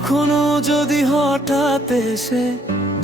কখনো যদি হঠাৎ এসে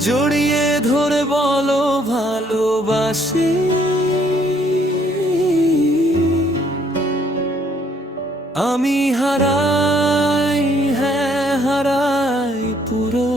জড়িয়ে ধরে বলো ভালোবাসি, আমি হারাই, হ্যাঁ হারাই পুরো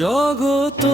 জগত।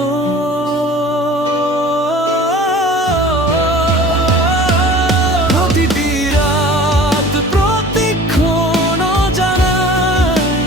প্রতিটি রাত প্রতিক্ষণ জানাই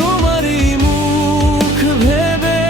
তোমারই মুখ ভেবে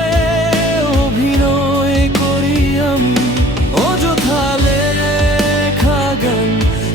অভিনয় করি আমি। অযথা লেখা গান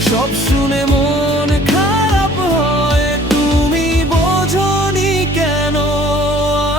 সব শুনে মন খারাপ হয়, তুমি বোঝনি কেন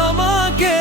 আমাকে।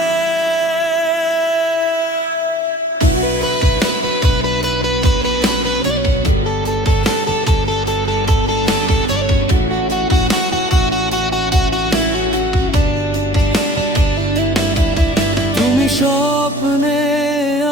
তুমি স্বপ্নে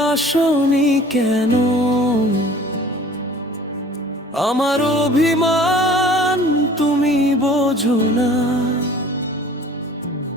আসনি কেন, আমার অভিমান তুমি বোঝো না।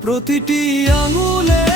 প্রতিটি আঙুলে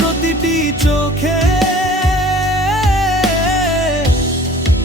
প্রতিটি চোখে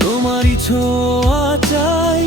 তোমারই ছোঁয়া চাই,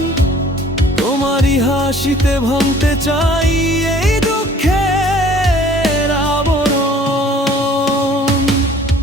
তোমারই হাসিতে ভাঙতে চাই এই দুঃখের আবরণ।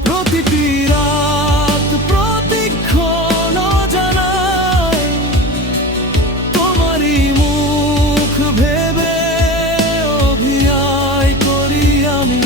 প্রতিটি রাত প্রতিক্ষণ জানাই তোমারই মুখ ভেবে অভিনয় করি আমি।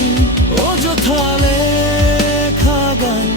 অযথা লেখা গান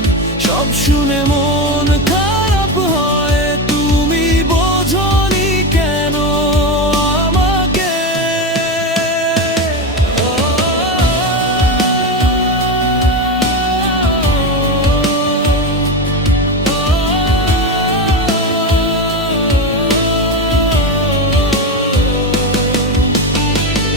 সব শুনে মন খারাপ হয়, তুমি বোঝনি কেন আমাকে।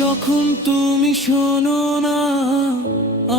যখন তুমি শোনো না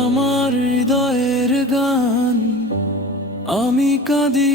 আমার হৃদয়ের গান, আমি কাঁদি